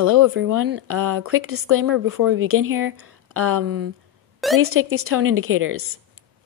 Hello everyone, quick disclaimer before we begin here. Please take these tone indicators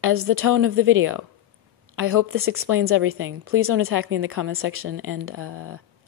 as the tone of the video. I hope this explains everything. Please don't attack me in the comment section, and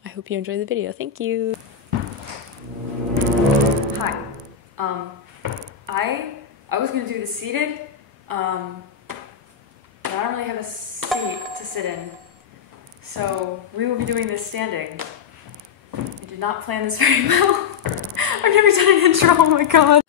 I hope you enjoy the video. Thank you. Hi. I was gonna do the seated, but I don't really have a seat to sit in. So we will be doing this standing. I did not plan this very well. I've never done an intro, oh my god.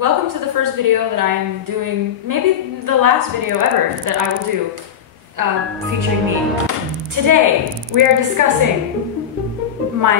Welcome to the first video that I'm doing, maybe the last video ever that I will do, featuring me. Today, we are discussing one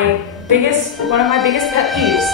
of my biggest pet peeves.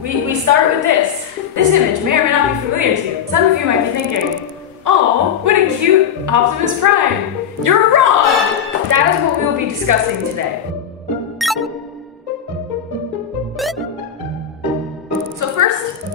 We start with this. This image may or may not be familiar to you. Some of you might be thinking, oh, what a cute Optimus Prime. You're wrong! That is what we will be discussing today. So first,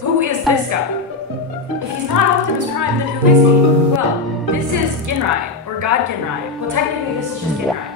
who is this guy? If he's not Optimus Prime, then who is he? Well, this is Ginrai, or God Ginrai. Well, technically this is just Ginrai.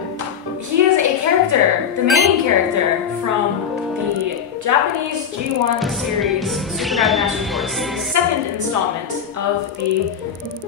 He is a character, the main character from the Japanese G1 series Super God Master Force, the second installment of the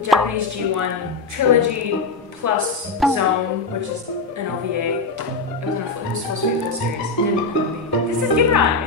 Japanese G1 trilogy plus zone, which is an OVA. It was supposed to be a full series. It didn't end up being. This is Ginrai.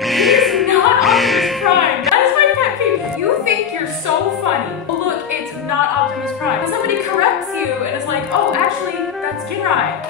He is not Optimus Prime. That is my pet peeve. You think you're so funny. But look, it's not Optimus Prime. When somebody corrects you and is like, oh, actually, that's Ginrai.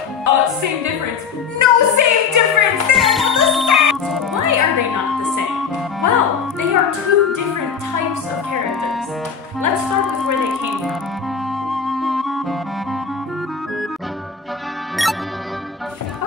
Same difference. No same difference! They are not the same! So why are they not the same? Well, they are two different types of characters. Let's start with where they came from.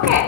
Okay.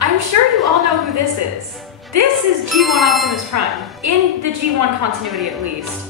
I'm sure you all know who this is. This is G1 Optimus Prime, in the G1 continuity at least.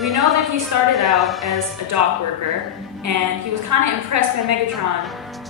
We know that he started out as a dock worker, and he was kind of impressed by Megatron,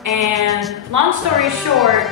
and long story short,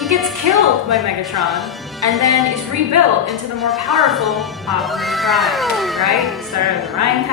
he gets killed by Megatron, and then is rebuilt into the more powerful Optimus Prime, right? He started as a fruition,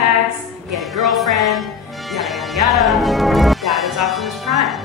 he had a girlfriend, yada yada yada. That is Optimus Prime.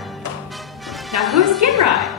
Now who's Ginrai?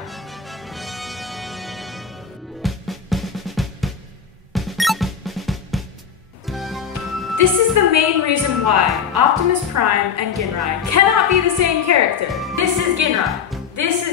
This is the main reason why Optimus Prime and Ginrai cannot be the same character. This is Ginrai. There's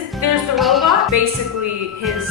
the robot, basically his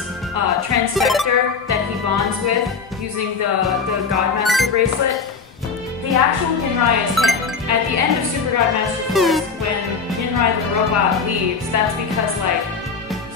transfector that he bonds with using the Godmaster bracelet. The actual Ginrai is him. At the end of Super Godmaster Force, when Ginrai the robot leaves, that's because like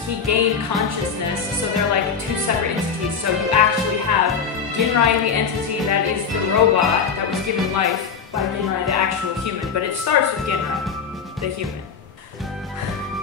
he gained consciousness, so they're like two separate entities. So you actually have Ginrai, the entity that is the robot that was given life by Ginrai, the actual human, but it starts with Ginrai, the human.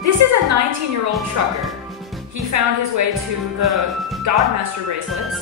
This is a 19-year-old trucker. He found his way to the Godmaster bracelets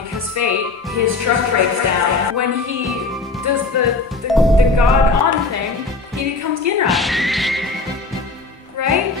because fate, his truck breaks down. When he does the God on thing, he becomes Ginrai, right?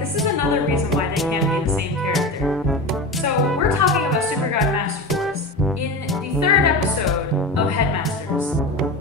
This is another reason why they can't be the same character. So we're talking about Super God Master Force. In the third episode of Headmasters,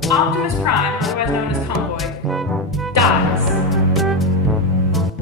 Optimus Prime, otherwise known as Convoy, dies.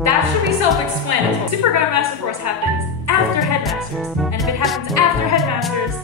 That should be self-explanatory. Super God Master Force happens after Headmasters, and if it happens after Headmasters,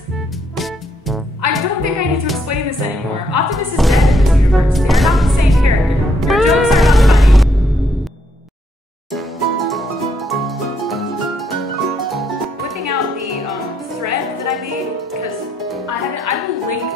I don't think I need to explain this anymore. Optimus is dead in this universe. They are not the same character. Their jokes are not funny.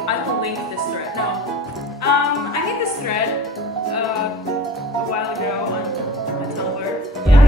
I will link this thread. No. I made this thread a while ago on my Tumblr. Yeah,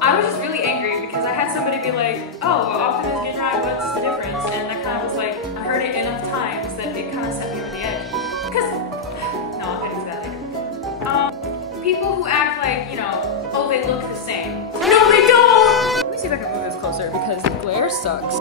I was just really angry because I had somebody be like, oh, Optimus Ginrai, what's the difference? And I kind of was like, I heard it enough times that it kind of set me over the edge. Because, no, I'll get into that later. People who act like, you know, oh, they look the same. No, they don't! Let me see if I can move this closer because the glare sucks.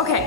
Okay,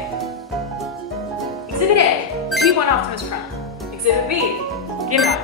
Exhibit A, G1 Optimus Prime. Exhibit B, Ginrai.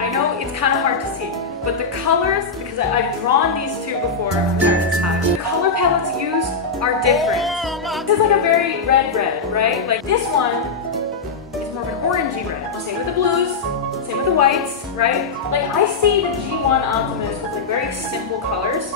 I know it's kind of hard to see, but the colors, because I've drawn these two before, the color palettes used are different. This is like a very red, right? Like this one is more of an orangey red. Same with the blues, same with the whites, right? Like I see the G1 Optimus with like very simple colors.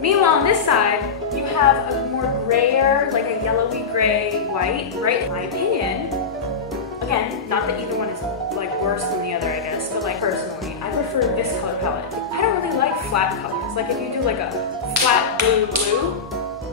Meanwhile, on this side, you have a more grayer, like a yellowy gray white, right? In my opinion, again, not that either one is like worse than the other, I guess, but like personally, I prefer this color palette. I don't really like flat colors. Like if you do like a flat blue,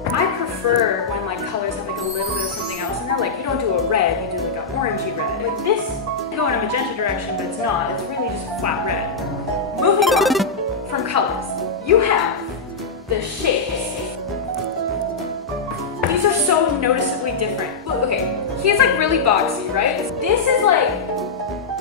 I prefer when like colors have like a little bit of something else in there. Like you don't do a red, you do like an orangey red. Like this could go in a magenta direction, but it's not. It's really just flat red. Moving on from colors, you have the shapes. These are so noticeably different. Okay, he's like really boxy, right? This is like,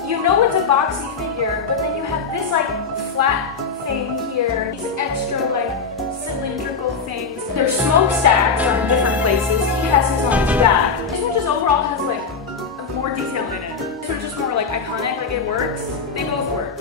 you know it's a boxy figure, but then you have this like flat thing here, these extra like cylindrical things. There's smokestacks from different places. He has his on his back. This one just overall has like more detail in it. This one's just more like iconic, like it works. They both work.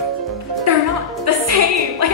They're not the same. Like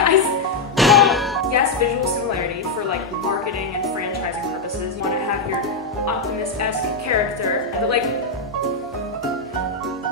yes, visual similarity for like marketing and franchising purposes. You want to have your Optimus-esque character, but like,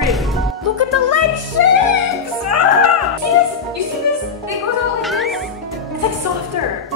really, look at the leg shapes! Ah! See this? You see this? It goes out like this. It's like softer.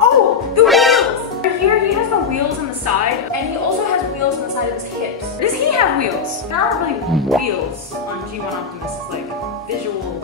Oh, the wheels! Right here, he has the wheels on the side, and he also has wheels on the side of his hips. Does he have wheels? There aren't really wheels on G1 Optimus. It's like visual.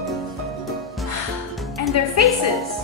And their faces.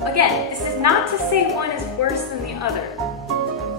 Again, this is not to say one is worse than the other.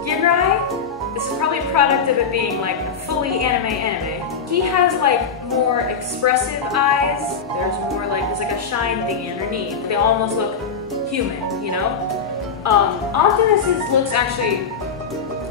Ginrai, this is probably a product of it being like a fully anime. He has like more expressive eyes. There's more like, there's like a shine thingy underneath. They almost look human, you know? Optimus's looks actually,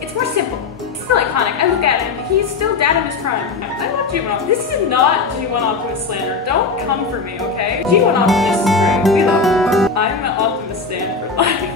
it's more simple. It's still iconic. I look at him, he's still Optimus Prime. I love G1 Optimus. This is not G1 Optimus slander. Don't come for me, okay? G1 Optimus is great. We love him. I'm an Optimus stan for life.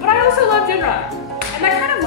But I also love Ginrai. And that kind of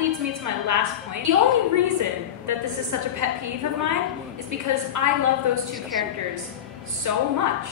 leads me to my last point. The only reason that this is such a pet peeve of mine is because I love those two characters so much.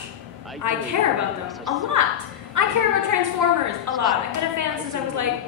I care about them a lot. I care about Transformers a lot. I've been a fan since I was like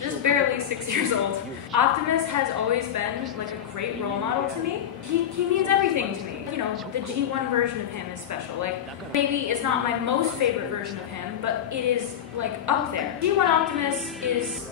just barely 6 years old. Optimus has always been like a great role model to me. He means everything to me. You know, the G1 version of him is special. Like, maybe it's not my most favorite version of him, but it is like up there. G1 Optimus is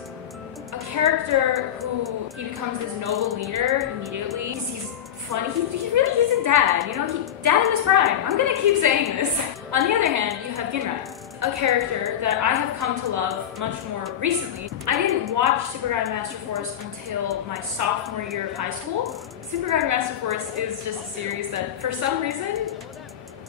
a character who he becomes this noble leader immediately. He's funny. He's a dad, you know? Dad in his prime. I'm gonna keep saying this. On the other hand, you have Ginrai, a character that I have come to love much more recently. I didn't watch Super Guide Master Force until my sophomore year of high school. Super Guide Master Force is just a series that, for some reason,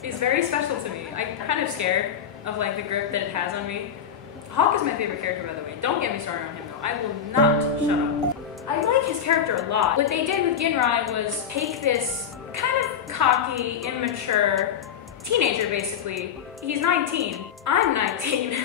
is very special to me. I'm kind of scared of like the grip that it has on me. Hawk is my favorite character, by the way. Don't get me started on him though. I will not shut up. I like his character a lot. What they did with Ginrai was take this kind of cocky, immature teenager, basically. He's 19. I'm 19.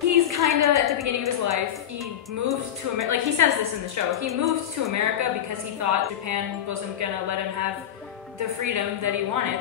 He's kind of at the beginning of his life. He moved to America. Like, he says this in the show. He moved to America because he thought Japan wasn't gonna let him have the freedom that he wanted.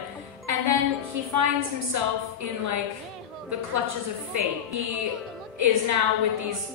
And then he finds himself in like the clutches of fate. He is now with these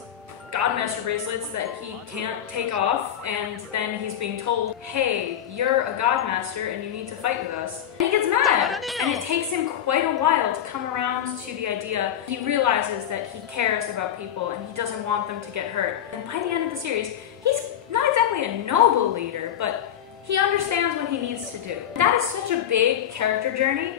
Godmaster bracelets that he can't take off, and then he's being told, hey, you're a Godmaster and you need to fight with us. And he gets mad, and it takes him quite a while to come around to the idea. He realizes that he cares about people and he doesn't want them to get hurt. And by the end of the series, he's not exactly a noble leader, but he understands what he needs to do. That is such a big character journey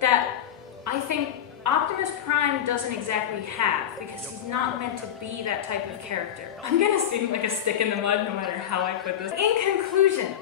that I think Optimus Prime doesn't exactly have, because he's not meant to be that type of character. I'm gonna seem like a stick in the mud no matter how I put this. In conclusion,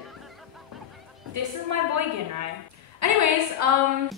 this is my boy Ginrai. Anyways, I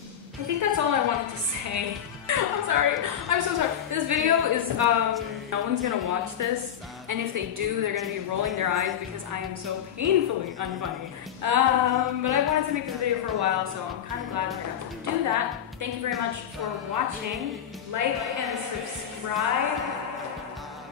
think that's all I wanted to say. I'm sorry. I'm so sorry. This video is, no one's gonna watch this, And if they do, they're gonna be rolling their eyes because I am so painfully unfunny. But I wanted to make this video for a while, so I'm kind of glad that I got to do that. Thank you very much for watching. Like and subscribe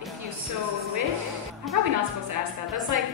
if you so wish. I'm probably not supposed to ask that. That's like,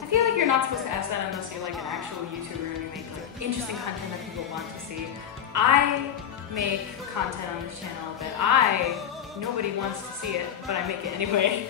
I feel like you're not supposed to ask that unless you're like an actual YouTuber and you make like interesting content that people want to see. I make content on this channel that nobody wants to see it, but I make it anyway.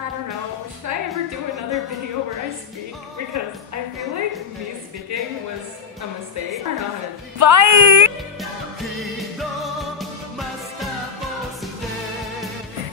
I don't know, should I ever do another video where I speak? Because I feel like me speaking was a mistake. I don't know how to. Bye!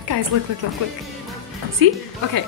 Guys, look. See? Okay.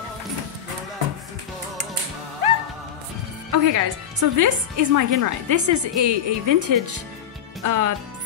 Okay guys, so this is my Ginrai. This is a vintage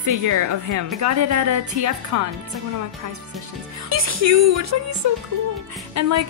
figure of him. I got it at a TF Con. It's like one of my prized possessions. He's huge, but he's so cool. And like,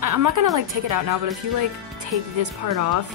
I'm not gonna like take it out now, but if you like take this part off,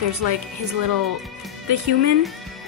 there's like his little, the human,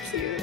cute.